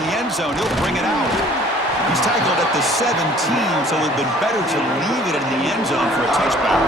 in the end zone. He'll bring it out. He's tackled at the 17, so it would have been better to leave it in the end zone for a touchback.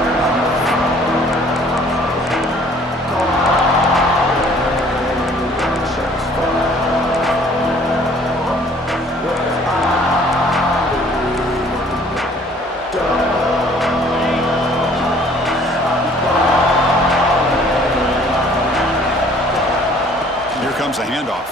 Comes a handoff.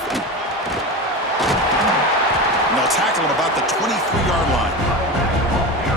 And they'll tackle him about the 23-yard line.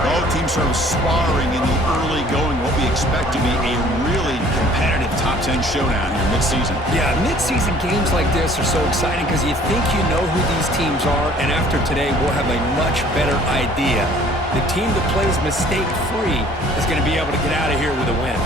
Both teams sort of sparring in the early going. What we expect to be a really competitive top 10 showdown here mid-season. Yeah, mid-season games like this are so exciting because you think you know who these teams are, and after today we'll have a much better idea. The team that plays mistake-free is going to be able to get out of here with a win.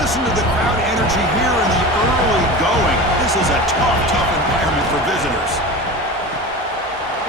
Listen to the crowd energy here in the early going. This is a tough environment for visitors.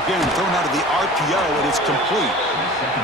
Again, thrown out of the RPO, and it's complete.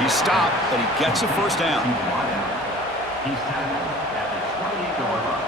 He stopped, but he gets a first down. He's tackled at the 28-yard line.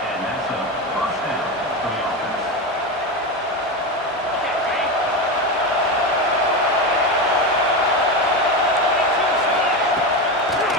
And that's a first down for the offense.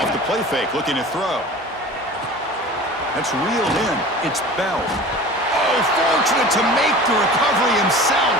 Off the play fake, looking to throw. That's reeled in. It's Bell. Oh, fortunate to make the recovery himself.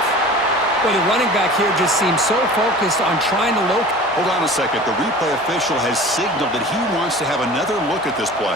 Well, the running back here just seems so focused on trying to locate. Hold on a second. The replay official has signaled that he wants to have another look at this play.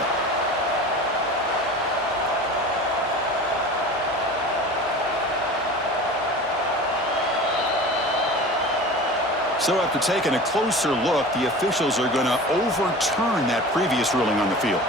So after taking a closer look, the officials are going to overturn that previous ruling on the field.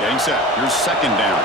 Getting set. Here's second down.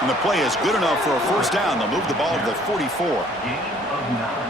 And the play is good enough for a first down. They'll move the ball to the 44.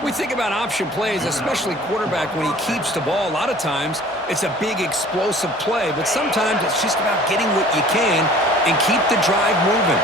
We think about option plays, especially quarterback when he keeps the ball. A lot of times it's a big explosive play, but sometimes it's just about getting what you can and keep the drive moving.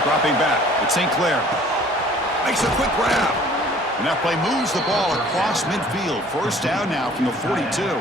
Dropping back, it's St. Clair. Makes a quick grab. And that play moves the ball across midfield. First down now from the 42.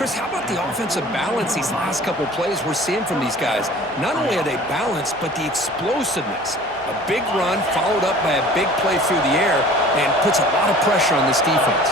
Chris, how about the offensive balance these last couple plays we're seeing from these guys? Not only are they balanced, but the explosiveness. A big run followed up by a big play through the air and puts a lot of pressure on this defense.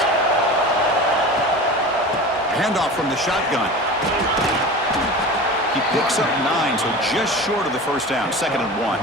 Handoff from the shotgun. He picks up 9, so just short of the first down. 2nd and 1.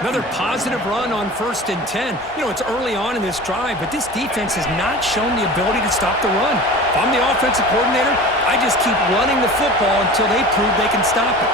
Another positive run on 1st and 10. You know, it's early on in this drive, but this defense has not shown the ability to stop the run. If I'm the offensive coordinator, I just keep running the football until they prove they can stop it.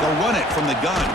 They'll run it from the gun.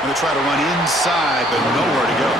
Going to try to run inside, but nowhere to go.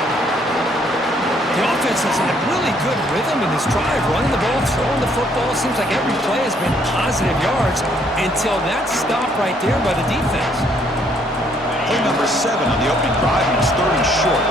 The offense has had really good rhythm in this drive, running the ball, throwing the football. Seems like every play has been positive yards until that stop right there by the defense. Play number 7 on the opening drive, and it's 3rd and short.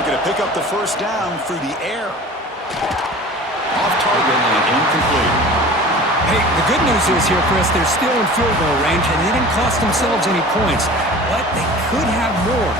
Looking to pick up the first down through the air. Off target and incomplete. Hey, the good news is here, Chris, they're still in field goal range, and they didn't cost themselves any points. But they could have more.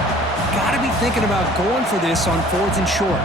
Got to be thinking about going for this on 4th and short.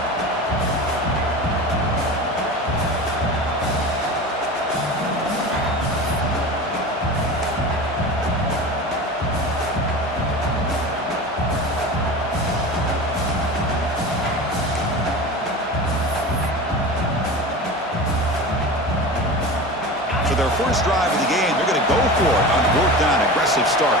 Their first drive of the game, they're going to go for it on 4th down. Aggressive start.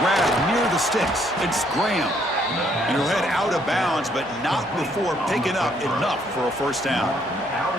Grab near the sticks. It's Graham. And he'll head out of bounds, but not before picking up enough for a first down.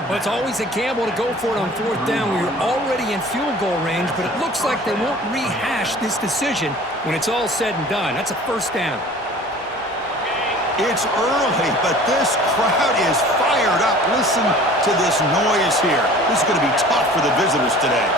Well, it's always a gamble to go for it on fourth down when you're already in field goal range, but it looks like they won't rehash this decision when it's all said and done. That's a first down. It's early, but this crowd is fired up. Listen to this noise here. This is going to be tough for the visitors today.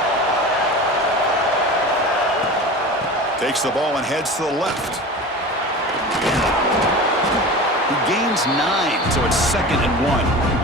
Takes the ball and heads to the left. He gains 9, so it's 2nd and 1.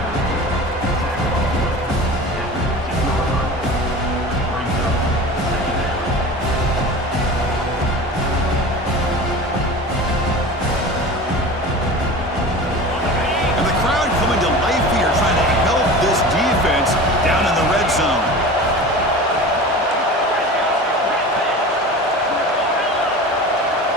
Down in the red zone.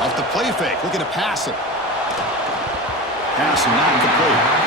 Off the play fake, looking to pass it. Pass not complete.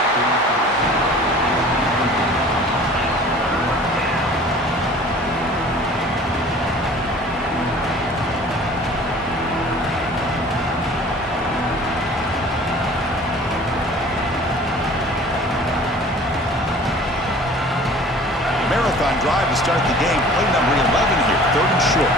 Drive to start the game. Play number 11 here, 3rd and short.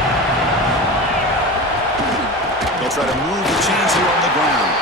They'll try to move the chains here on the ground.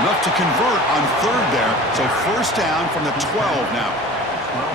Enough to convert on 3rd there, so first down from the 12 now.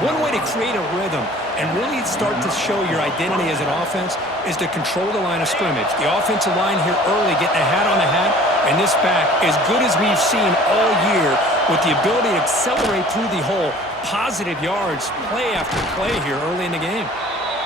One way to create a rhythm and really start to show your identity as an offense is to control the line of scrimmage. The offensive line here early getting a hat on the hat, and this back, as good as we've seen all year, with the ability to accelerate through the hole, positive yards, play after play here early in the game.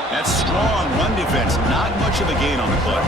That's strong run defense. Not much of a gain on the play.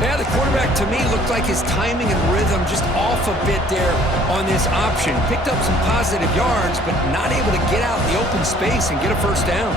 Yeah, the quarterback to me looked like his timing and rhythm just off a bit there on this option. Picked up some positive yards, but not able to get out in the open space and get a first down.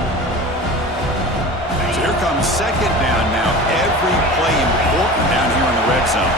So here comes 2nd down now. Every play important down here in the red zone.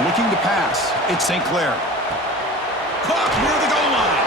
Looking to pass. It's St. Clair. Caught near the goal line.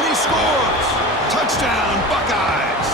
And he scores. Touchdown, Buckeyes.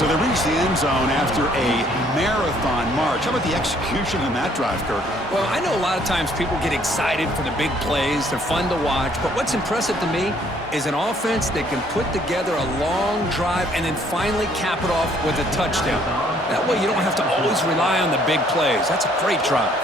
So they reach the end zone after a marathon march. How about the execution in that drive, Kirk? Well, I know a lot of times people get excited for the big plays. They're fun to watch. But what's impressive to me is an offense that can put together a long drive and then finally cap it off with a touchdown. That way you don't have to always rely on the big plays. That's a great drive.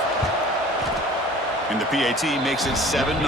And the PAT makes it 7-0.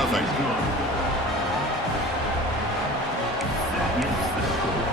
That is the score.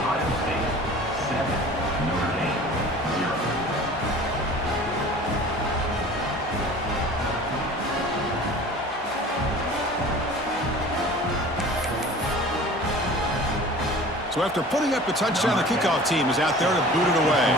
Ohio State 7, Notre Dame 0. So after putting up a touchdown, the kickoff team is out there to boot it away.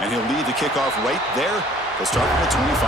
And he'll lead the kickoff right there. They'll start from the 25.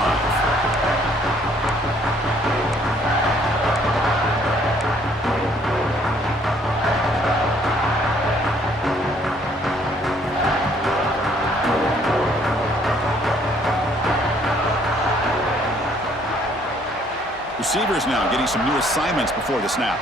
Receivers now getting some new assignments before the snap.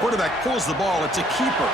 Quarterback pulls the ball. It's a keeper.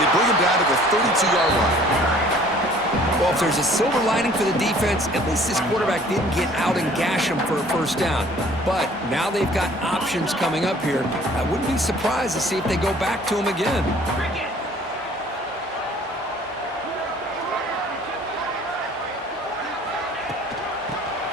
They bring him down to the 32-yard line. Well, if there's a silver lining for the defense, at least this quarterback didn't get out and gash him for a first down. But now they've got options coming up here. I wouldn't be surprised to see if they go back to him again.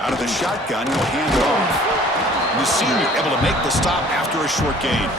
Out of the shotgun, he'll hand it off. The senior able to make the stop after a short gain.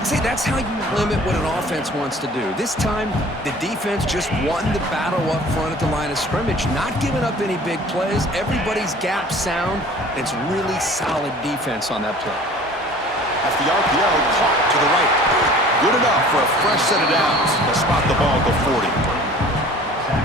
See, that's how you limit what an offense wants to do. This time, the defense just won the battle up front at the line of scrimmage, not giving up any big plays. Everybody's gap sound. It's really solid defense on that play. Off the RPO, caught to the right. Good enough for a fresh set of downs. They'll spot the ball at the 40.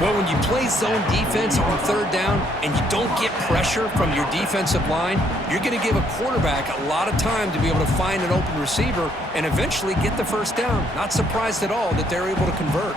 Well, when you play zone defense on third down and you don't get pressure from your defensive line, you're going to give a quarterback a lot of time to be able to find an open receiver and eventually get the first down. Not surprised at all that they're able to convert.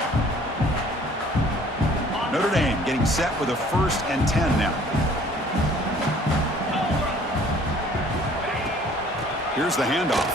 Notre Dame getting set with a 1st and 10 now. Here's the handoff.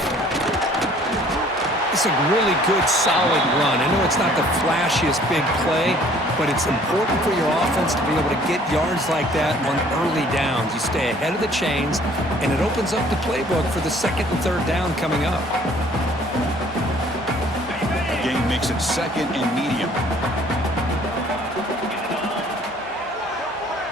It's a really good, solid run. I know it's not the flashiest big play, but it's important for your offense to be able to get yards like that on early downs. You stay ahead of the chains, and it opens up the playbook for the 2nd and 3rd down coming up. Game makes it 2nd and medium.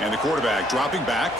And the quarterback dropping back.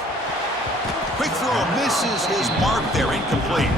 Quick throw, misses his mark there, incomplete.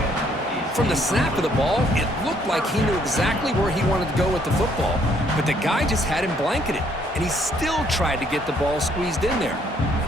From the snap of the ball, it looked like he knew exactly where he wanted to go with the football, but the guy just had him blanketed, and he still tried to get the ball squeezed in there.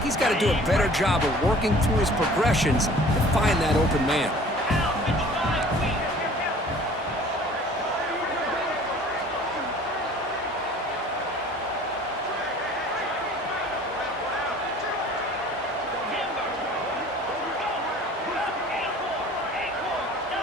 He's got to do a better job of working through his progressions to find that open man.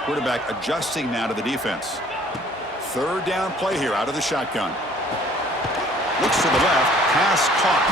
Quarterback adjusting now to the defense. 3rd down play here out of the shotgun. Looks to the left, pass caught.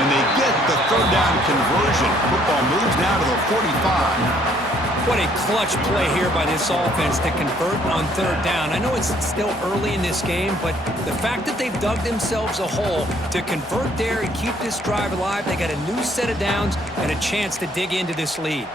And they get the 3rd down conversion. Football moves now to the 45. What a clutch play here by this offense to convert on 3rd down. I know it's still early in this game, but the fact that they've dug themselves a hole to convert there and keep this drive alive, they got a new set of downs and a chance to dig into this lead.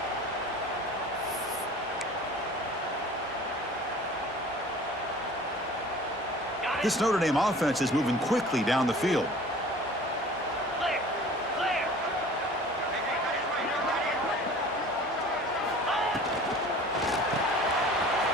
This Notre Dame offense is moving quickly down the field.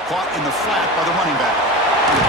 Caught in the flat by the running back.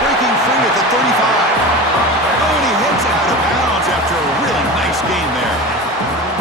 Breaking free at the 35. Oh, and he hits out of bounds after a really nice game there.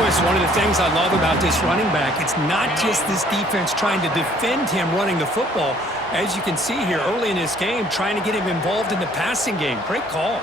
Well, it's one of the things I love about this running back. It's not just this defense trying to defend him running the football. As you can see here early in this game, trying to get him involved in the passing game. Great call.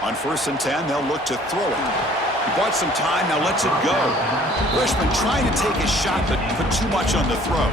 On 1st and 10, they'll look to throw it. He bought some time, now lets it go. Bushman trying to take a shot, but put too much on the throw.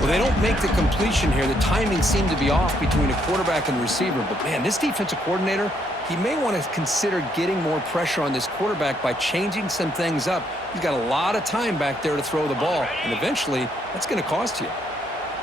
Well, they don't make the completion here. The timing seemed to be off between a quarterback and receiver. But, man, this defensive coordinator, he may want to consider getting more pressure on this quarterback by changing some things up. He's got a lot of time back there to throw the ball, and eventually that's going to cost you.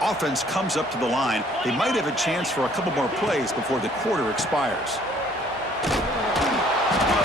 Offense comes up to the line. They might have a chance for a couple more plays before the quarter expires.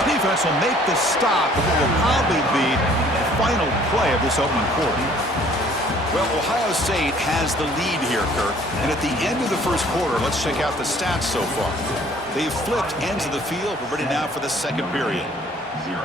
Defense will make the stop, and it will probably be the final play of this opening quarter. Well, Ohio State has the lead here, Kirk. And at the end of the 1st quarter, let's check out the stats so far. They've flipped ends of the field. We're ready now for the 2nd period. 0.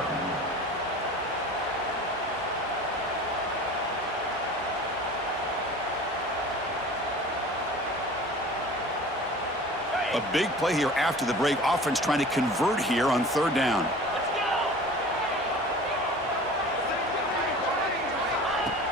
A big play here after the break. Offense trying to convert here on 3rd down.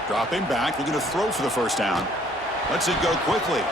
Dropping back, looking to throw for the 1st down. Lets it go quickly.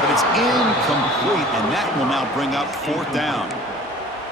But it's incomplete, and that will now bring up 4th down.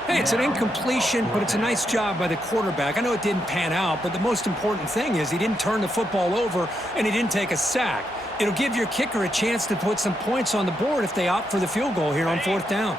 Hey, it's an incompletion, but it's a nice job by the quarterback. I know it didn't pan out, but the most important thing is he didn't turn the football over, and he didn't take a sack. It'll give your kicker a chance to put some points on the board if they opt for the field goal here on 4th down.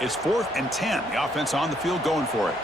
It's 4th and 10. The offense on the field going for it.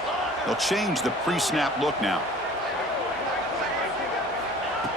They'll change the pre-snap look now.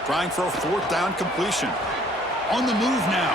Trying for a 4th down completion. On the move now.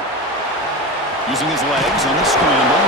Using his legs on the scramble.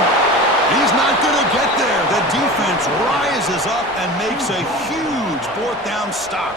He's not going to get there. The defense rises up and makes a huge 4th down stop.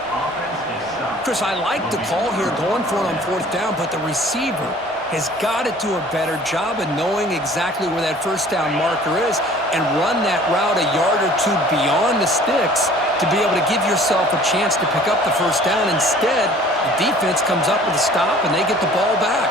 Chris, I like the call here going for it on 4th down, but the receiver has got to do a better job of knowing exactly where that 1st down marker is and run that route a yard or two beyond the sticks to be able to give yourself a chance to pick up the 1st down. Instead, the defense comes up with a stop and they get the ball back.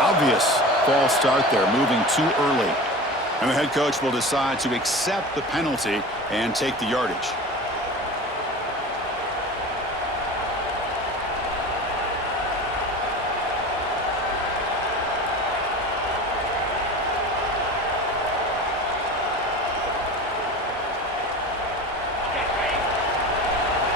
Obvious false start there, moving too early. And the head coach will decide to accept the penalty and take the yardage.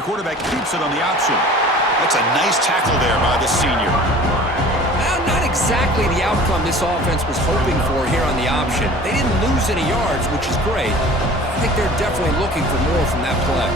The quarterback keeps it on the option. That's a nice tackle there by the senior. Well, not exactly the outcome this offense was hoping for here on the option. They didn't lose any yards, which is great. I think they're definitely looking for more from that play.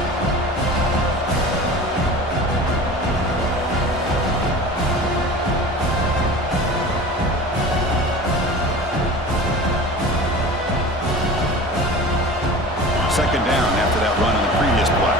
Second down after that run in the previous play.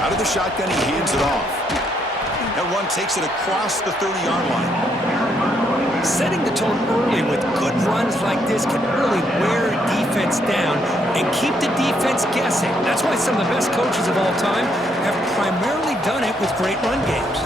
Out of the shotgun, he hands it off. That run takes it across the 30-yard line. Setting the tone early with good runs like this can really wear a defense down and keep the defense guessing. That's why some of the best coaches of all time have primarily done it with great run games.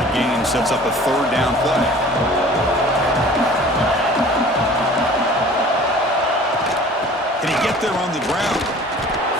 The gain sets up a third down play. Can he get there on the ground?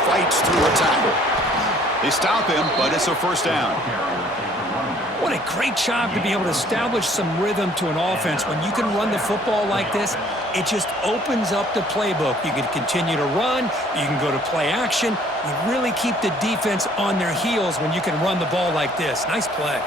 Fights through a tackle. They stop him, but it's a first down. What a great job to be able to establish some rhythm to an offense. When you can run the football like this, it just opens up the playbook. You can continue to run. You can go to play action. You really keep the defense on their heels when you can run the ball like this. Nice play.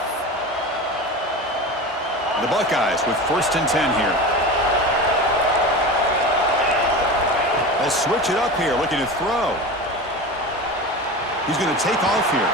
The Buckeyes with 1st and 10 here. They'll switch it up here, looking to throw. He's going to take off here.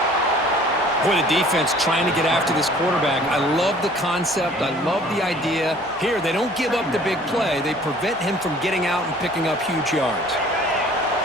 What a defense trying to get after this quarterback. I love the concept. I love the idea. Here, they don't give up the big play. They prevent him from getting out and picking up huge yards.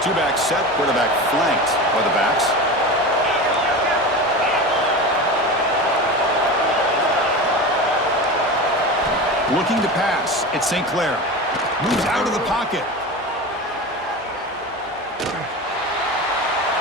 Two-back set, quarterback flanked by the backs. Looking to pass. It's St. Clair. Moves out of the pocket.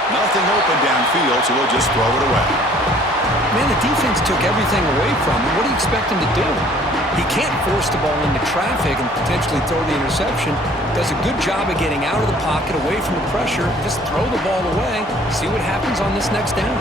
Nothing open downfield, so he'll just throw it away. Man, the defense took everything away from him. What do you expect him to do? He can't force the ball into traffic and potentially throw the interception. Does a good job of getting out of the pocket, away from the pressure. Just throw the ball away. See what happens on this next down.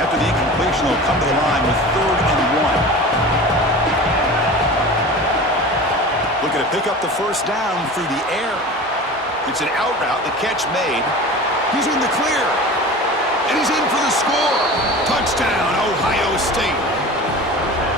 After the incompletion, he'll come to the line with 3rd and 1. Looking to pick up the first down through the air. It's an out route, the catch made. He's in the clear. And he's in for the score. Touchdown, Ohio State.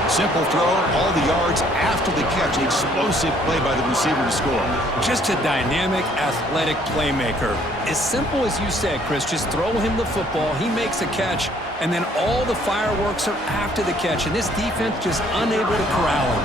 Simple throw, all the yards after the catch. An explosive play by the receiver to score. Just a dynamic, athletic playmaker. As simple as you said, Chris, just throw him the football. He makes a catch, and then all the fireworks are after the catch. And this defense just unable to corral him.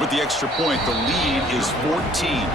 With the extra point, the lead is 14.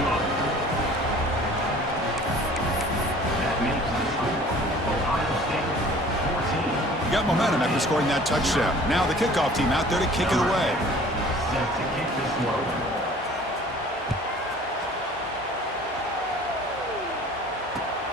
Got momentum after scoring that touchdown. Now the kickoff team out there to kick it away.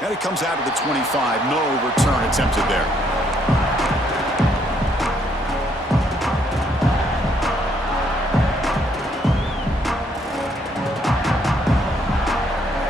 And it comes out of the 25. No return attempted there.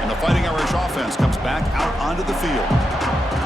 And the Fighting Irish offense comes back out onto the field.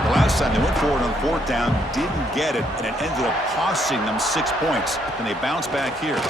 The last time they went forward on 4th down, didn't get it, and it ended up costing them 6 points. And they bounce back here.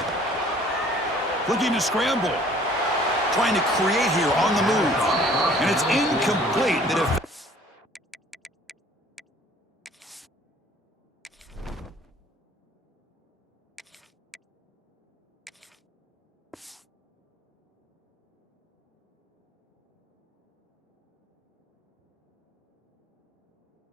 Looking to scramble. Trying to create here on the move. And it's incomplete. The defense.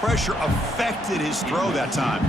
Pressure affected his throw that time.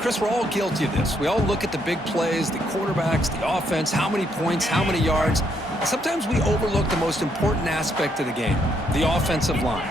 Chris, we're all guilty of this. We all look at the big plays, the quarterbacks, the offense, how many points, how many yards. Sometimes we overlook the most important aspect of the game, the offensive line.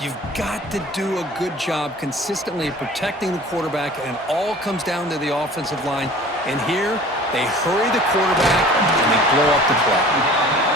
You've got to do a good job consistently protecting the quarterback, and it all comes down to the offensive line. And here, they hurry the quarterback, and they blow up the play.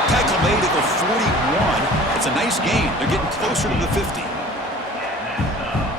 Tackle made at the 41. It's a nice gain. They're getting closer to the 50.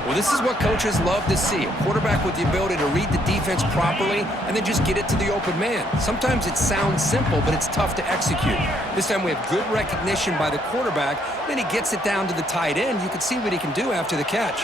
Well, this is what coaches love to see. A quarterback with the ability to read the defense properly and then just get it to the open man. Sometimes it sounds simple, but it's tough to execute. This time we have good recognition by the quarterback. Then he gets it down to the tight end. You can see what he can do after the catch.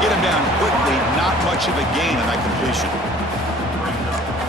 Get him down quickly, not much of a gain on that completion.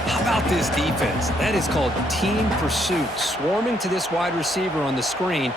How about this defense? That is called team pursuit. Swarming to this wide receiver on the screen,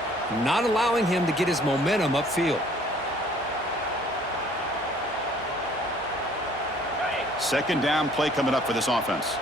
not allowing him to get his momentum upfield. Second down play coming up for this offense.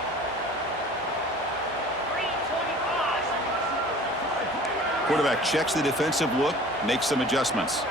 Quarterback checks the defensive look, makes some adjustments.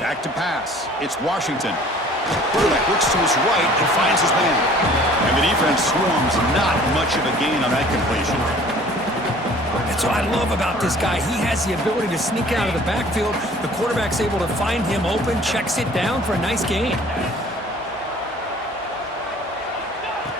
Back to pass. It's Washington. Quarterback looks to his right and finds his man. And the defense swarms, not much of a gain on that completion. That's what I love about this guy. He has the ability to sneak out of the backfield. The quarterback's able to find him open, checks it down for a nice gain.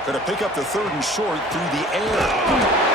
Going to pick up the third and short through the air.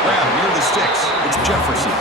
Grab near the sticks. It's Jefferson.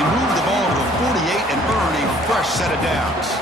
They move the ball to the 48 and earn a fresh set of downs.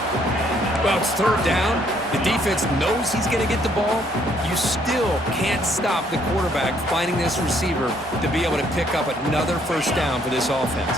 Well, it's third down. The defense knows he's going to get the ball. You still can't stop the quarterback finding this receiver to be able to pick up another first down for this offense.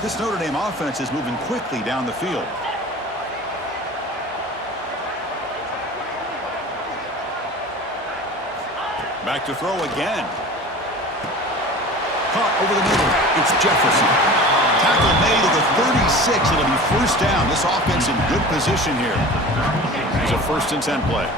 This Notre Dame offense is moving quickly down the field. Back to throw again. Caught over the middle. It's Jefferson. Tackle made to the 36. It'll be first down. This offense in good position here. It's a 1st and 10 play.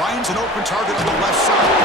Finds an open target on the left side.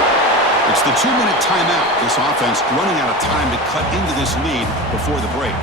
It's the 2-minute timeout. This offense running out of time to cut into this lead before the break.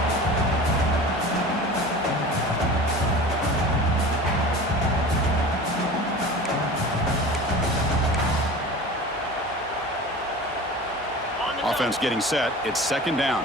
Offense getting set. It's second down.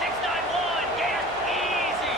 6-9-1, get easy.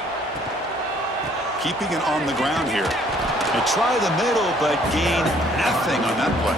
Keeping it on the ground here. They try the middle, but gain nothing on that play.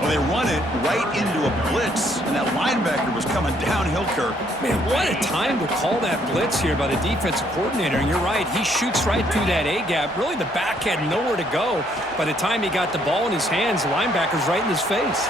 Well, they run it right into a blitz, and that linebacker was coming downhill, Kirk. Man, what a time to call that blitz here by the defensive coordinator. And you're right, he shoots right through that A-gap. Really, the back had nowhere to go. By the time he got the ball in his hands, the linebacker's right in his face.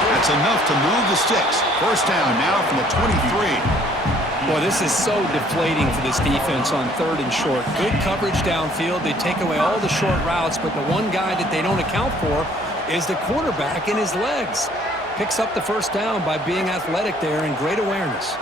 That's enough to move the sticks. First down now from the 23. Boy, this is so deflating for this defense on third and short. Good coverage downfield. They take away all the short routes, but the one guy that they don't account for is the quarterback in his legs. Picks up the first down by being athletic there and great awareness.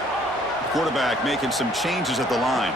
Quarterback making some changes at the line.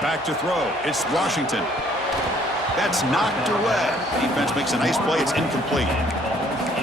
Back to throw. It's Washington. That's knocked away. Defense makes a nice play. It's incomplete.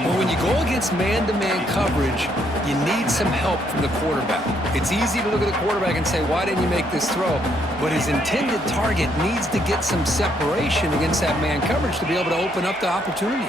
Well, when you go against man-to-man coverage, you need some help from the quarterback. It's easy to look at the quarterback and say, why didn't you make this throw? But his intended target needs to get some separation against that man coverage to be able to open up the opportunity.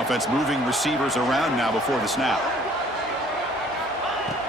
Offense moving receivers around now before the snap.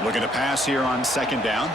Looking to pass here on second down.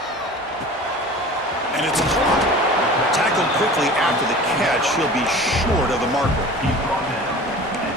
And it's caught. Tackled quickly after the catch. He'll be short of the marker.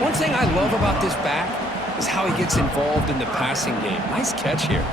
One thing I love about this back is how he gets involved in the passing game. Nice catch here.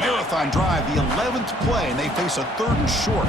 Marathon drive, the 11th play, and they face a third and short.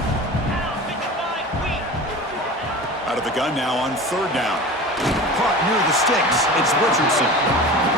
Out of the gun now on third down. Caught near the sticks. It's Richardson.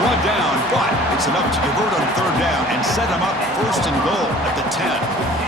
Run down, but it's enough to convert on third down and set him up first and goal at the 10.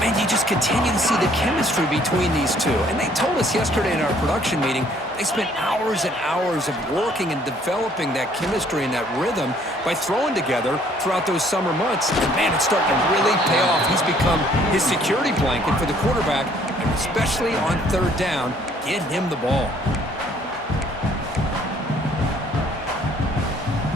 Man, you just continue to see the chemistry between these two. And they told us yesterday in our production meeting, they spent hours and hours of working and developing that chemistry and that rhythm by throwing together throughout those summer months. And man, it's starting to really pay off. He's become his security blanket for the quarterback, and especially on third down, get him the ball.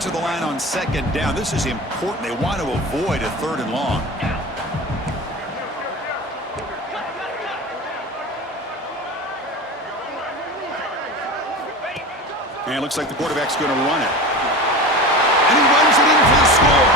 To the line on second down. This is important. They want to avoid a third and long. And looks like the quarterback's going to run it. And he runs it in for the score.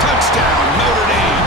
Touchdown, Notre Dame.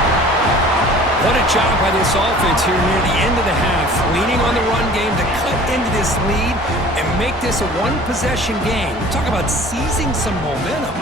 What a job by this offense here near the end of the half, leaning on the run game to cut into this lead and make this a one-possession game. Talk about seizing some momentum.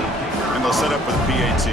And they'll set up for the PAT.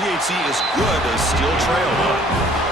PAT is good as still trail though.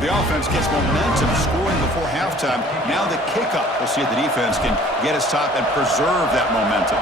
The offense gets momentum scoring before halftime. Now the kickoff. We'll see if the defense can get his top and preserve that momentum.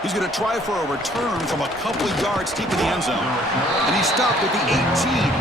He's going to try for a return from a couple of yards deep in the end zone. And he stopped at the 18.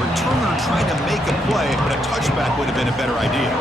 Returner trying to make a play, but a touchback would have been a better idea.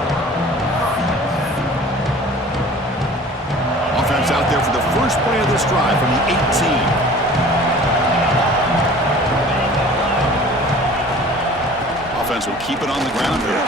Offense out there for the first play of this drive from the 18. Offense will keep it on the ground here.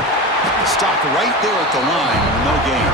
Stopped right there at the line. No gain.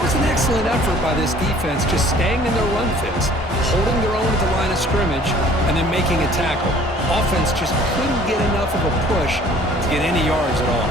It was an excellent effort by this defense, just staying in their run fits, holding their own at the line of scrimmage, and then making a tackle. Offense just couldn't get enough of a push to get any yards at all.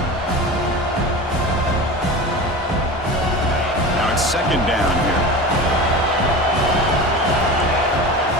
Now it's second down here.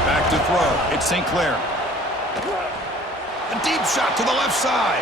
Back to throw. It's St. Clair. A deep shot to the left side.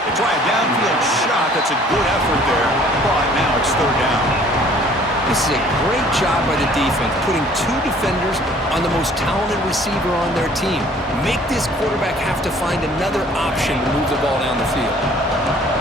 They try a downfield shot. That's a good effort there, but now it's third down. This is a great job by the defense, putting two defenders on the most talented receiver on their team. Make this quarterback have to find another option to move the ball down the field.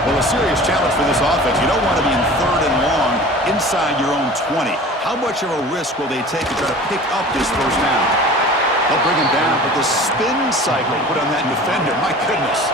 Well, a serious challenge for this offense. You don't want to be in third and long inside your own 20. How much of a risk will they take to try to pick up this first down? They'll bring him down, but the spin cycle put on that defender, my goodness.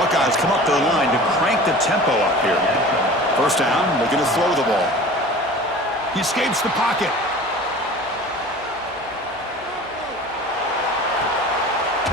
Buckeyes come up to the line to crank the tempo up here. First down, they're going to throw the ball. He escapes the pocket.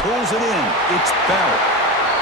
Pulls it in. It's Barrett.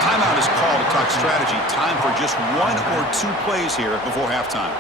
Timeout is called to talk strategy. Time for just one or two plays here before halftime.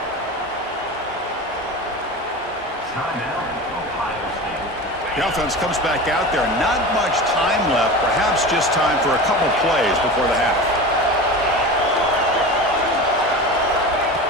The offense comes back out there. Not much time left. Perhaps just time for a couple plays before the half.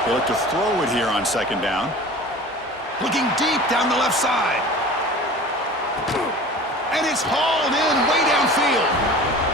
They look to throw it here on second down. Looking deep down the left side. And it's hauled in way downfield.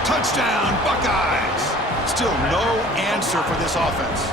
Touchdown, Buckeyes. Still no answer for this offense.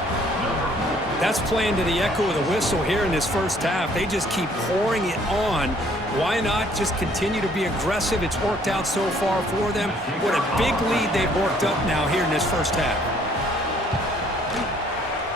That's playing to the echo of the whistle here in this first half. They just keep pouring it on. Why not just continue to be aggressive? It's worked out so far for them. What a big lead they've worked up now here in this first half.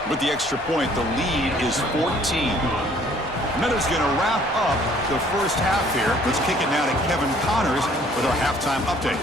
With the extra point, the lead is 14. Miller's going to wrap up the first half here. Let's kick it now to Kevin Connors with our halftime update.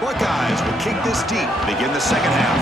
Buckeyes will kick this deep, begin the second half.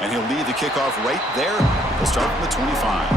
And he'll lead the kickoff right there. They'll start from the 25.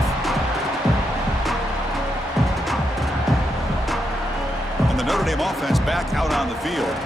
And the Notre Dame offense back out on the field.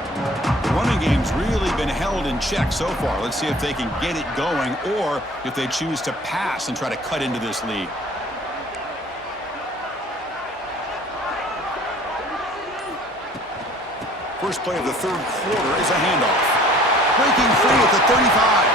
The running game's really been held in check so far. Let's see if they can get it going or if they choose to pass and try to cut into this lead. First play of the third quarter is a handoff. Breaking free at the 35.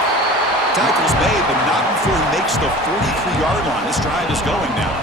Tackles made, but not before he makes the 43-yard line. This drive is going now.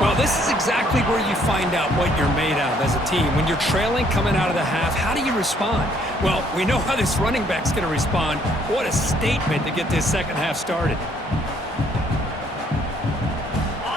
Well, this is exactly where you find out what you're made of as a team. When you're trailing coming out of the half, how do you respond? Well, we know how this running back's going to respond. What a statement to get this second half started.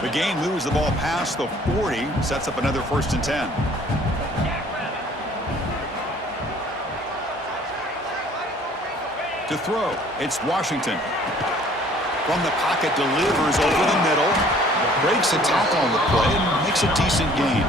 The game moves the ball past the 40, sets up another 1st and 10. To throw, it's Washington. From the pocket, delivers over the middle, breaks a tackle on the play, and makes a decent gain.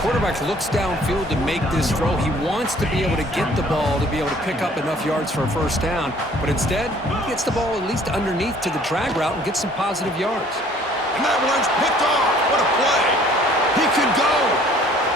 Quarterback looks downfield to make this throw. He wants to be able to get the ball to be able to pick up enough yards for a 1st down, but instead, he gets the ball at least underneath to the drag route and gets some positive yards. And that one's picked off. What a play. He could go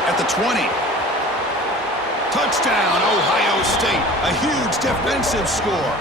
at the 20. Touchdown, Ohio State. A huge defensive score.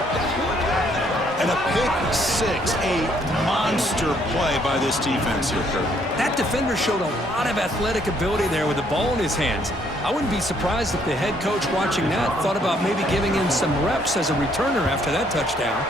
And a pick 6, a monster play by this defense here, Kurt. That defender showed a lot of athletic ability there with the ball in his hands. I wouldn't be surprised if the head coach watching that thought about maybe giving him some reps as a returner after that touchdown.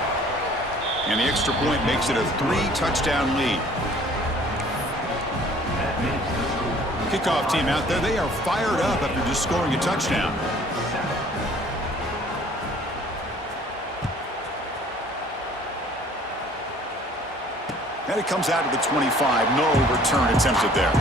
And the extra point makes it a 3-touchdown lead. Kickoff team out there, they are fired up after just scoring a touchdown. And it comes out to the 25. No return attempted there.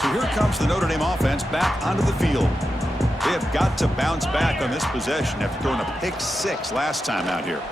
So here comes the Notre Dame offense back onto the field. They have got to bounce back on this possession after throwing a pick 6 last time out here.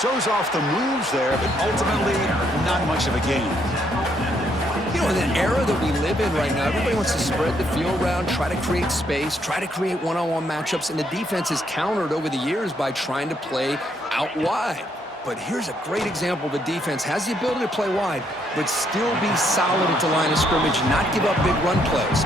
Shows off the moves there, but ultimately not much of a gain. You know, in the era that we live in right now, everybody wants to spread the field around, try to create space, try to create one-on-one matchups, and the defense is countered over the years by trying to play out wide. But here's a great example. The defense has the ability to play wide, but still be solid at the line of scrimmage, not give up big run plays.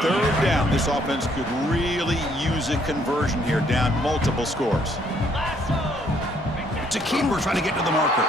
Third down. This offense could really use a conversion here, down multiple scores. Keeper trying to get to the marker.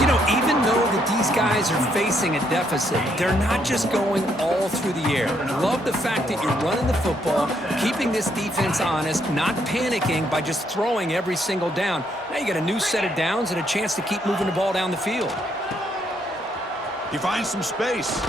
You know, even though that these guys are facing a deficit, they're not just going all through the air. Love the fact that you're running the football, keeping this defense honest, not panicking by just throwing every single down. Now you got a new set of downs and a chance to keep moving the ball down the field. He finds some space.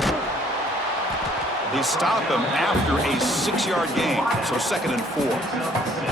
They stop him after a 6-yard gain, so 2nd and 4.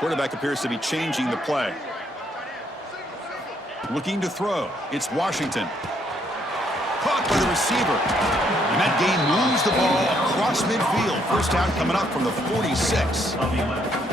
Quarterback appears to be changing the play. Looking to throw. It's Washington. Caught by the receiver. And that gain moves the ball across midfield. 1st down coming up from the 46.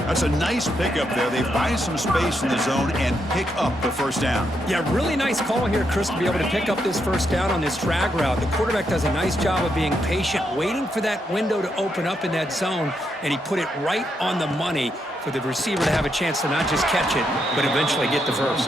That's a nice pickup there. They find some space in the zone and pick up the 1st down. Yeah, really nice call here, Chris, to be able to pick up this 1st down on this drag route. The quarterback does a nice job of being patient, waiting for that window to open up in that zone, and he put it right on the money for the receiver to have a chance to not just catch it, but eventually get the 1st.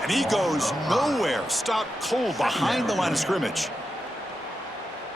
And he goes nowhere. Stopped cold behind the line of scrimmage.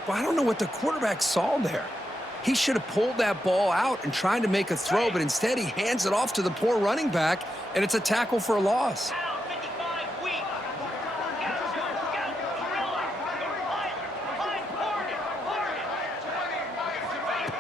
Well, I don't know what the quarterback saw there. He should have pulled that ball out and tried to make a throw, but instead he hands it off to the poor running back, and it's a tackle for a loss.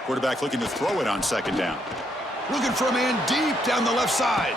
Quarterback looking to throw it on 2nd down. Looking for a man deep down the left side.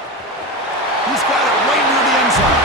He's got it right near the end zone.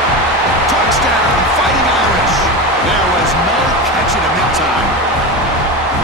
Touchdown, Fighting Irish. There was no catching him that time.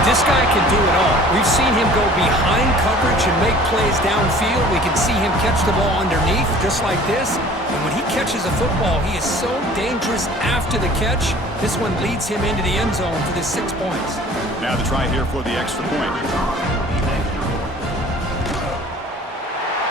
This guy can do it all. We've seen him go behind coverage and make plays downfield. We can see him catch the ball underneath, just like this. And when he catches a football, he is so dangerous after the catch. This one leads him into the end zone for the 6 points. Now the try here for the extra point.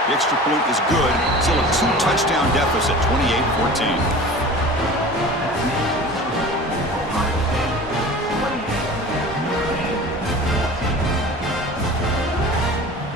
The extra point is good. Still a 2-touchdown deficit, 28-14.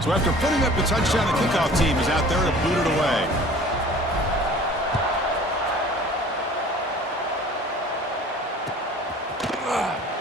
So after putting up the touchdown, the kickoff team is out there to boot it away.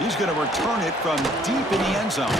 He's going to return it from deep in the end zone.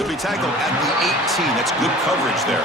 He'll be tackled at the 18. That's good coverage there.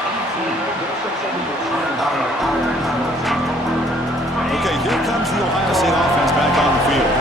Okay, here comes the Ohio State offense back on the field.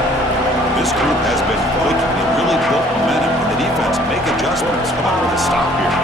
This group has been clicking. They really built momentum, and the defense make adjustments. Come on with a stop here.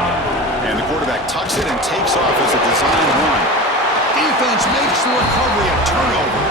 And the quarterback tucks it and takes off as a design run. Defense makes the recovery a turnover.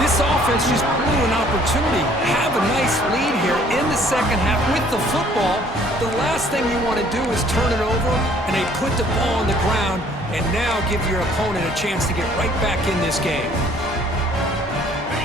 This offense just blew an opportunity. Have a nice lead here in the second half with the football. The last thing you want to do is turn it over, and they put the ball on the ground and now give your opponent a chance to get right back in this game.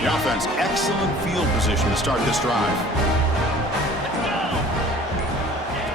The offense, excellent field position to start this drive.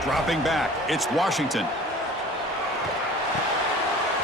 Dropping back, it's Washington.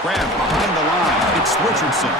Graham behind the line, it's Richardson.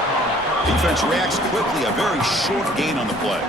Defense reacts quickly, a very short gain on the play.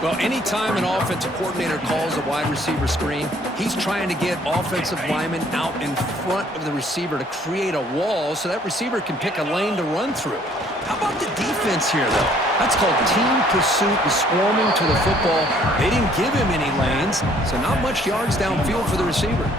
Well, anytime an offensive coordinator calls a wide receiver screen, he's trying to get offensive linemen out in front of the receiver to create a wall so that receiver can pick a lane to run through. How about the defense here, though? That's called team pursuit and swarming to the football. They didn't give him any lanes, so not much yards downfield for the receiver.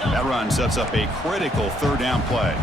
That run sets up a critical third down play.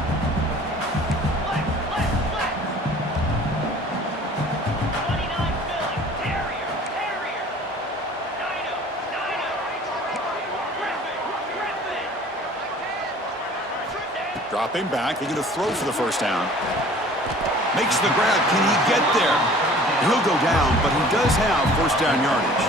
Dropping back, they're going to throw for the first down. Makes the grab. Can he get there? He'll go down, but he does have first down yardage.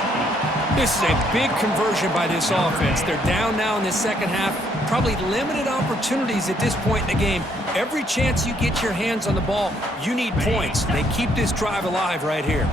This is a big conversion by this offense. They're down now in the second half. Probably limited opportunities at this point in the game. Every chance you get your hands on the ball, you need points. They keep this drive alive right here.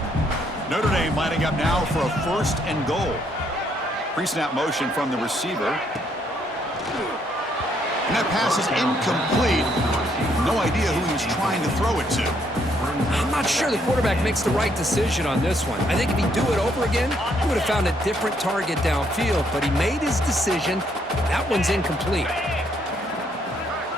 Notre Dame lining up now for a first and goal. Pre-snap motion from the receiver. And that pass is incomplete. No idea who he's trying to throw it to. I'm not sure the quarterback makes the right decision on this one. I think if he'd do it over again, he would have found a different target downfield, but he made his decision. That one's incomplete.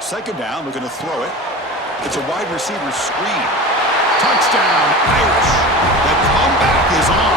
Second down, we're going to throw it. It's a wide receiver screen. Touchdown, Irish. The comeback is on.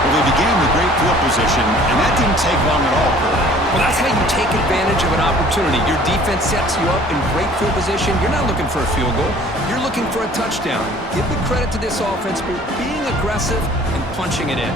Well, they began with great field position, and that didn't take long at all, Kirk. Well, that's how you take advantage of an opportunity. Your defense sets you up in great field position. You're not looking for a field goal. You're looking for a touchdown. Give the credit to this offense for being aggressive and punching it in.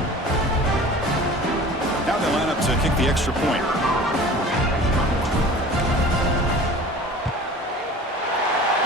Now they line up to kick the extra point.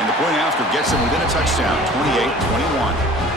And the point after gets them within a touchdown, 28-21.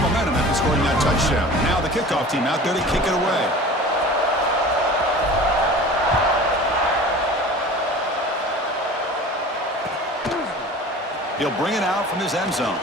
Momentum after scoring that touchdown. Now the kickoff team out there to kick it away. He'll bring it out from his end zone.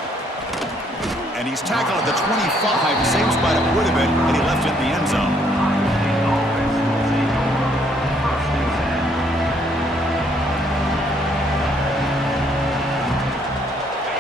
And he's tackled at the 25, the same spot it would have been had he left it in the end zone.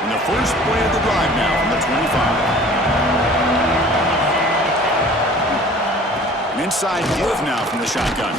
And the first play of the drive now from the 25. An inside give now from the shotgun.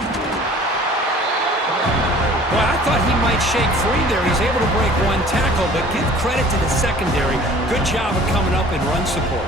Well, I thought he might shake free there. He's able to break one tackle, but give credit to the secondary. Good job of coming up in run support.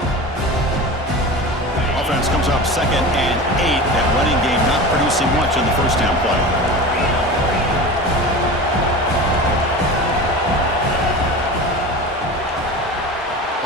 Offense comes up 2nd and 8. That running game not producing much on the first down play.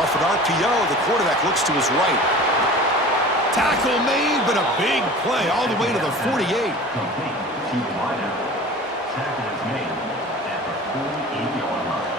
Off an RPO, the quarterback looks to his right. Tackle made, but a big play all the way to the 48. Tackle is made at the 48-yard line.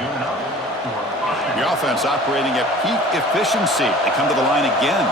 Good enough for a first down. The offense operating at peak efficiency. They come to the line again.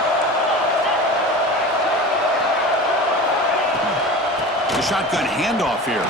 The shotgun handoff here.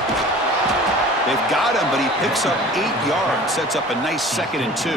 They've got him, but he picks up 8 yards, sets up a nice 2nd and 2.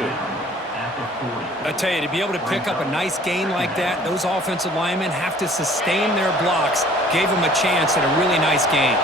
I tell you, to be able to pick up a nice gain like that, those offensive linemen have to sustain their blocks. Gave them a chance at a really nice gain.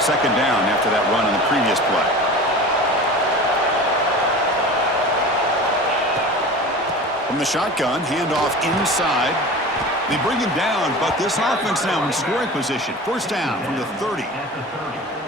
2nd down after that run on the previous play. From the shotgun, handoff inside. They bring him down, but this offense now in scoring position. 1st down from the 30.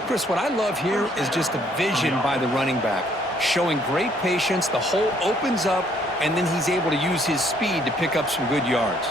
Chris, what I love here is just the vision by the running back. Showing great patience, the hole opens up, and then he's able to use his speed to pick up some good yards.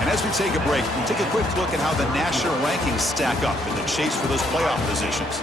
And as we take a break, we'll take a quick look at how the national rankings stack up in the chase for those playoff positions.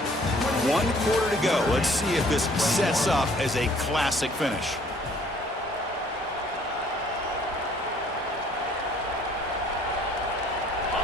1 quarter to go. Let's see if this sets up as a classic finish.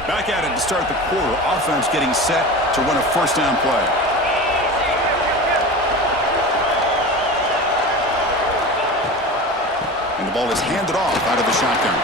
Back at it to start the quarter. Offense getting set to run a 1st down play. And the ball is handed off out of the shotgun.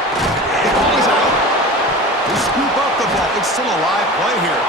The ball is out. They scoop up the ball. It's still a live play here.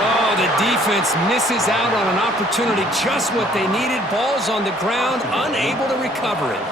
Oh, the defense misses out on an opportunity, just what they needed. Ball's on the ground, unable to recover it.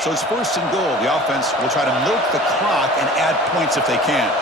So it's 1st and goal. The offense will try to milk the clock and add points if they can.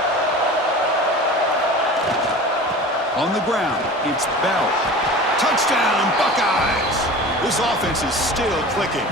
On the ground, it's Bell. Touchdown, Buckeyes! This offense is still clicking.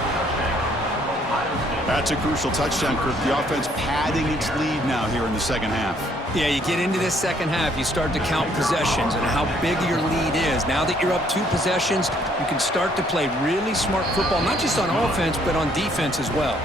That's a crucial touchdown, Kirk. The offense padding its lead now here in the 2nd half. Yeah, you get into this 2nd half, you start to count possessions and how big your lead is. Now that you're up 2 possessions, you can start to play really smart football, not just on offense, but on defense as well.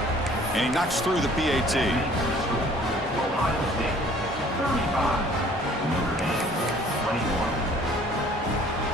And he knocks through the PAT.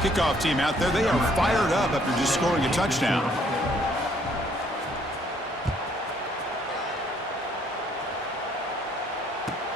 Kickoff team out there. They are fired up after just scoring a touchdown.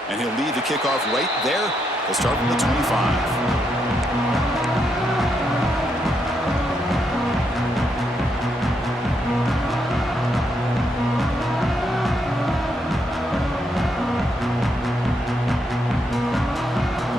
And he'll lead the kickoff right there. He'll start from the 25.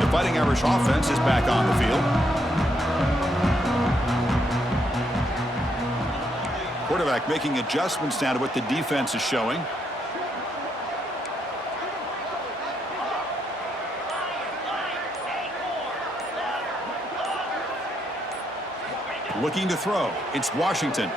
The Fighting Irish offense is back on the field. Quarterback making adjustments now to what the defense is showing. Looking to throw. It's Washington.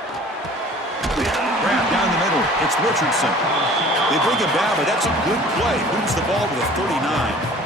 Grab down the middle. It's Richardson. They bring him down, but that's a good play. Moves the ball to the 39.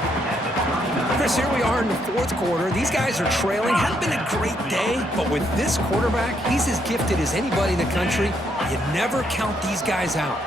Chris, here we are in the 4th quarter. These guys are trailing. Hasn't been a great day, but with this quarterback, he's as gifted as anybody in the country. You never count these guys out.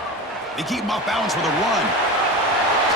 They keep him off balance with a run.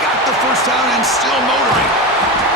Got the 1st down and still motoring.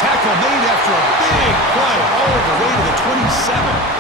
Tackle made after a big play all the way to the 27.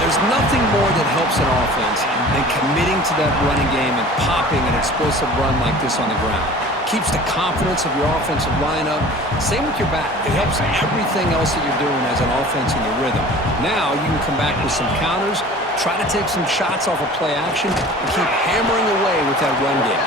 There's nothing more that helps an offense than committing to that running game and popping an explosive run like this on the ground. Keeps the confidence of your offensive lineup. Same with your back. It helps everything else that you're doing as an offense in your rhythm. Now you can come back with some counters, try to take some shots off of play action, and keep hammering away with that run game.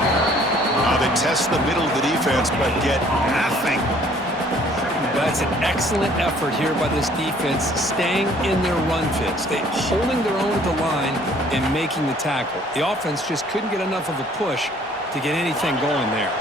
They test the middle of the defense, but get nothing. That's an excellent effort here by this defense, staying in their run fits. They holding their own at the line and making the tackle. The offense just couldn't get enough of a push to get anything going there.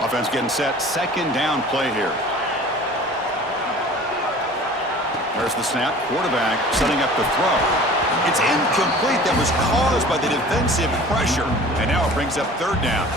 Offense getting set. 2nd down play here. There's the snap. Quarterback setting up the throw. It's incomplete. That was caused by the defensive pressure. And now it brings up 3rd down.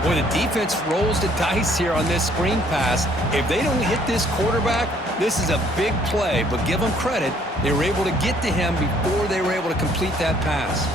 Boy, the defense rolls the dice here on this screen pass. If they don't hit this quarterback, this is a big play. But give them credit. They were able to get to him before they were able to complete that pass.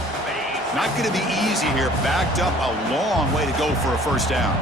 Not going to be easy here. Backed up a long way to go for a 1st down.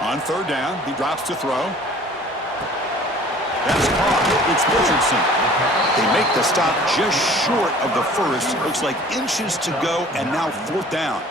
On third down, he drops to throw. That's caught. It's Richardson. They make the stop just short of the first. Looks like inches to go, and now fourth down.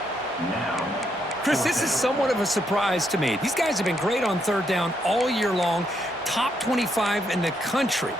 Chris, this is somewhat of a surprise to me. These guys have been great on third down all year long, top 25 in the country,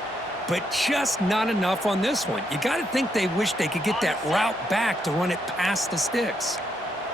but just not enough on this one. You got to think they wish they could get that route back to run it past the sticks.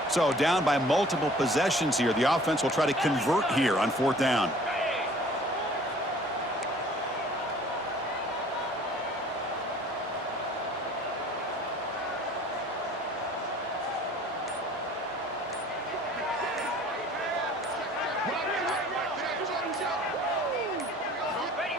So down by multiple possessions here. The offense will try to convert here on fourth down.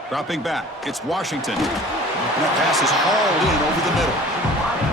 Dropping back, it's Washington. And that pass is hauled in over the middle.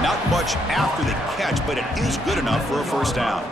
Not much after the catch, but it is good enough for a first down.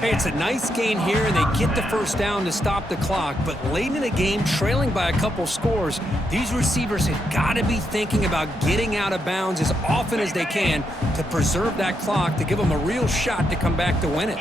Hey, it's a nice gain here, and they get the first down to stop the clock. But late in the game, trailing by a couple scores, these receivers have got to be thinking about getting out of bounds as often as they can to preserve that clock, to give them a real shot to come back to win it.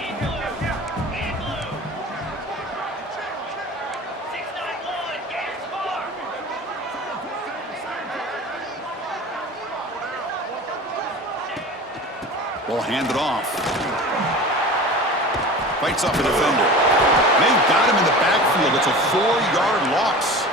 Will hand it off. Fights off a defender. They've got him in the backfield. It's a 4-yard loss.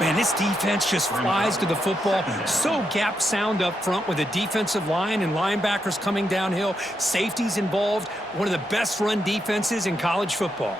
Man, this defense just flies to the football. So gap sound up front with a defensive line and linebackers coming downhill. Safeties involved. One of the best run defenses in college football.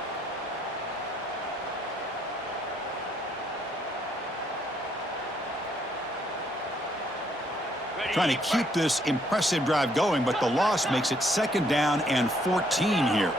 Trying to keep this impressive drive going, but the loss makes it second down and 14 here.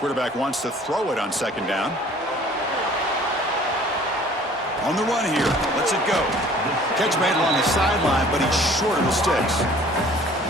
Quarterback wants to throw it on second down. On the run here. Lets it go. Catch made along the sideline, but he's short of the sticks.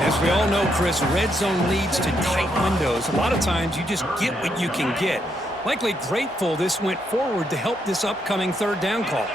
As we all know, Chris, red zone leads to tight windows. A lot of times you just get what you can get. Likely grateful this went forward to help this upcoming third down call.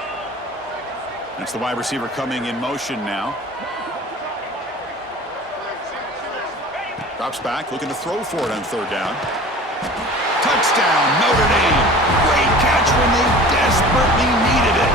That's the wide receiver coming in motion now. Drops back, looking to throw for it on third down. Touchdown, Notre Dame. Great catch when they desperately needed it.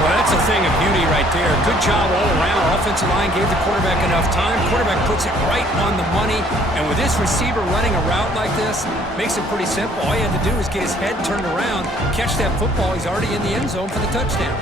Well, that's a thing of beauty right there. Good job all around. Offensive line gave the quarterback enough time. Quarterback puts it right on the money. And with this receiver running a route like this, makes it pretty simple. All you have to do is get his head turned around, catch that football. He's already in the end zone for the touchdown.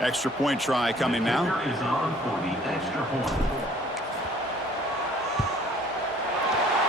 Extra point try coming now. Is on for the extra point.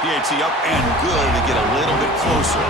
PAT up and good to get a little bit closer.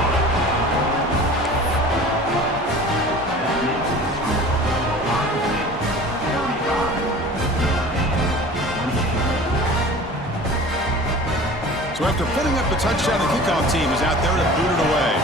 So after putting up the touchdown, the kickoff team is out there to boot it away.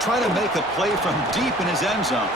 Trying to make a play from deep in his end zone.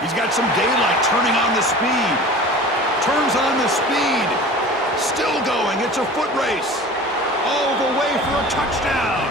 He's got some daylight, turning on the speed. Turns on the speed. Still going. It's a foot race. All the way for a touchdown.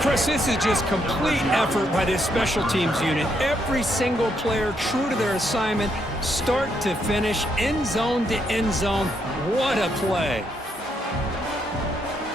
Chris, this is just complete effort by this special teams unit. Every single player true to their assignment, start to finish, end zone to end zone. What a play.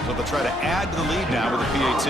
So they'll try to add to the lead now with a PAT.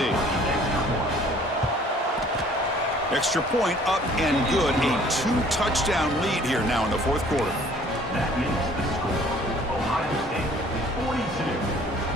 Extra point up and good. A 2-touchdown lead here now in the fourth quarter. That makes the score Ohio State 42,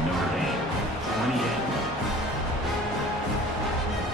Notre Dame 28.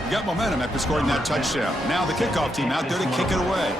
You got momentum after scoring that touchdown. Now the kickoff team out there to kick it away.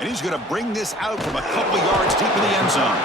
And he's going to bring this out from a couple yards deep in the end zone.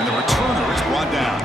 And the returner is brought down.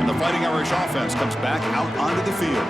And the Fighting Irish offense comes back out onto the field.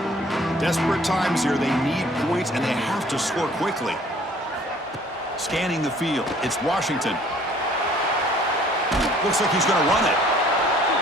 Desperate times here. They need points, and they have to score quickly. Scanning the field. It's Washington. Looks like he's going to run it.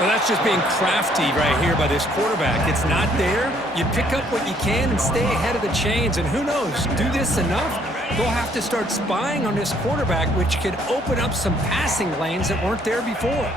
Well, that's just being crafty right here by this quarterback. It's not there. You pick up what you can and stay ahead of the chains. And who knows, do this enough, they'll have to start spying on this quarterback, which could open up some passing lanes that weren't there before.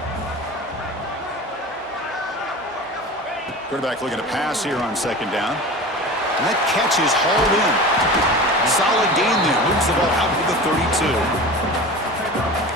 Quarterback looking to pass here on second down. And that catch is hauled in. Solid gain there. Moves the ball out to the 32.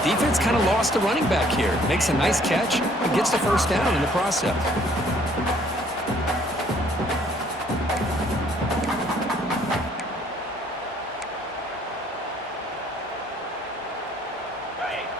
Defense kind of lost the running back here. Makes a nice catch and gets the first down in the process.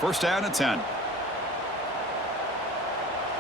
First down at 10.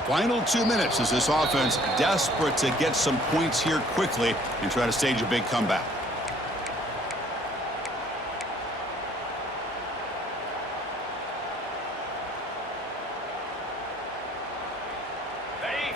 Final 2 minutes as this offense desperate to get some points here quickly and try to stage a big comeback.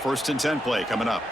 First and 10 play coming up.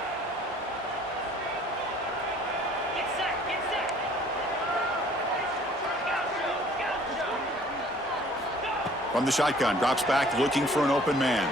From the shotgun, drops back looking for an open man.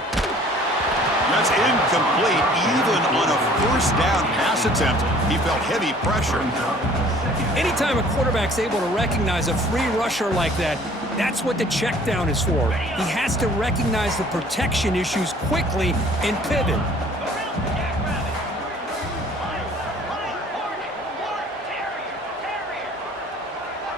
That's incomplete. Even on a first down pass attempt, he felt heavy pressure. Anytime a quarterback's able to recognize a free rusher like that, that's what the check down is for. He has to recognize the protection issues quickly and pivot.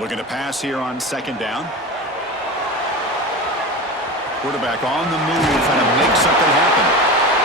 Looking to pass here on second down. Quarterback on the move, trying to make something happen.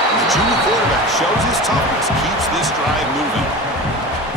And the junior quarterback shows his toughness, keeps this drive moving.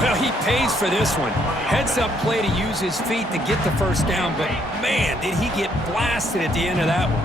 Well, he pays for this one. Heads-up play to use his feet to get the first down, but man, did he get blasted at the end of that one.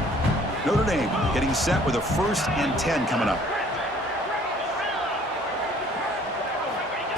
Notre Dame getting set with a first and 10 coming up.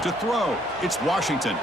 To throw, it's Washington.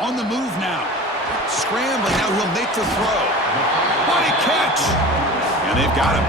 On the move now. Scrambling, now he'll make the throw. What a catch! And they've got him.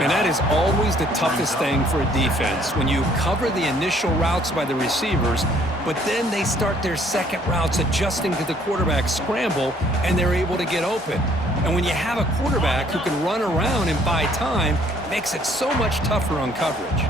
And that is always the toughest thing for a defense, when you cover the initial routes by the receivers, but then they start their second routes adjusting to the quarterback scramble, and they're able to get open. And when you have a quarterback who can run around and buy time, it makes it so much tougher on coverage.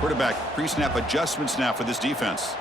Quarterback pre-snap adjustments now for this defense.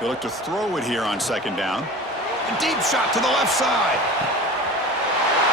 They look to throw it here on second down. A deep shot to the left side.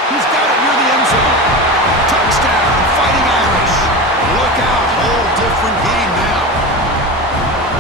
He's got it near the end zone. Touchdown, Fighting Irish. Look out, whole different game now.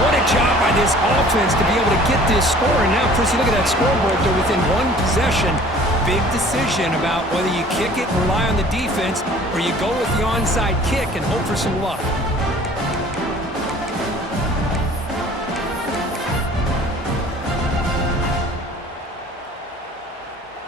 What a job by this offense to be able to get this score. And now, Chris, you look at that scoreboard. They're within one possession. Big decision about whether you kick it and rely on the defense or you go with the onside kick and hope for some luck.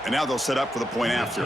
And now they'll set up for the point after.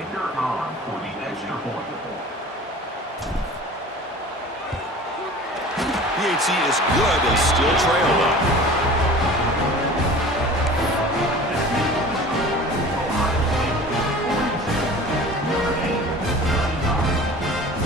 PAT is good and still trail though.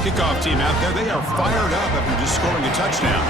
Kickoff team out there, they are fired up after just scoring a touchdown.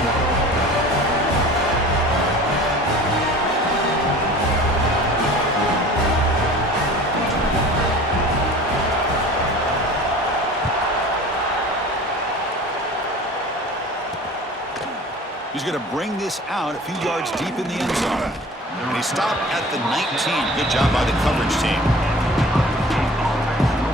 He's going to bring this out a few yards deep in the end zone. And he stopped at the 19. Good job by the coverage team.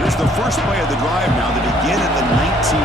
Here's the first play of the drive now to begin at the 19.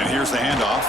And here's the handoff.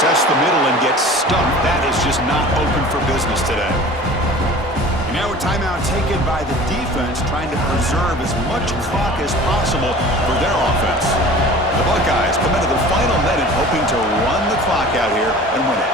Test the middle and get stuffed. That is just not open for business today. And now a timeout taken by the defense, trying to preserve as much clock as possible for their offense. The Buckeyes come into the final minute hoping to run the clock out here and win it.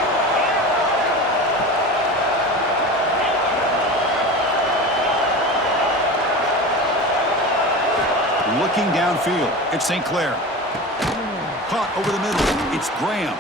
Looking downfield, it's St. Clair. Caught over the middle, it's Graham.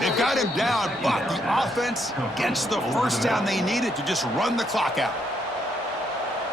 They've got him down, but the offense gets the first down they needed to just run the clock out.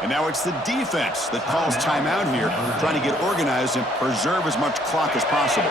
And now it's the defense that calls timeout here, trying to get organized and preserve as much clock as possible.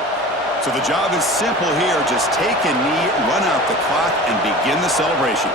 So the job is simple here. Just take a knee, run out the clock, and begin the celebration.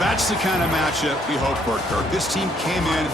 That's the kind of matchup we hope for, Kirk. This team came in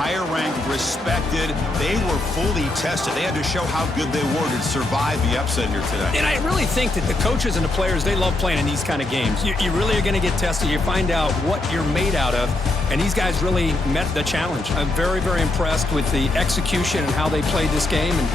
higher ranked, respected. They were fully tested. They had to show how good they were to survive the upset here today. And I really think that the coaches and the players, they love playing in these kind of games. You really are going to get tested. You find out what you're made out of. And these guys really met the challenge. I'm very, very impressed with the execution and how they played this game. And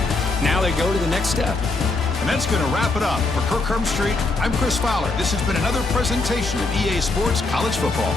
now they go to the next step. And that's going to wrap it up. For Kirk Herbstreit, I'm Chris Fowler. This has been another presentation of EA Sports College Football.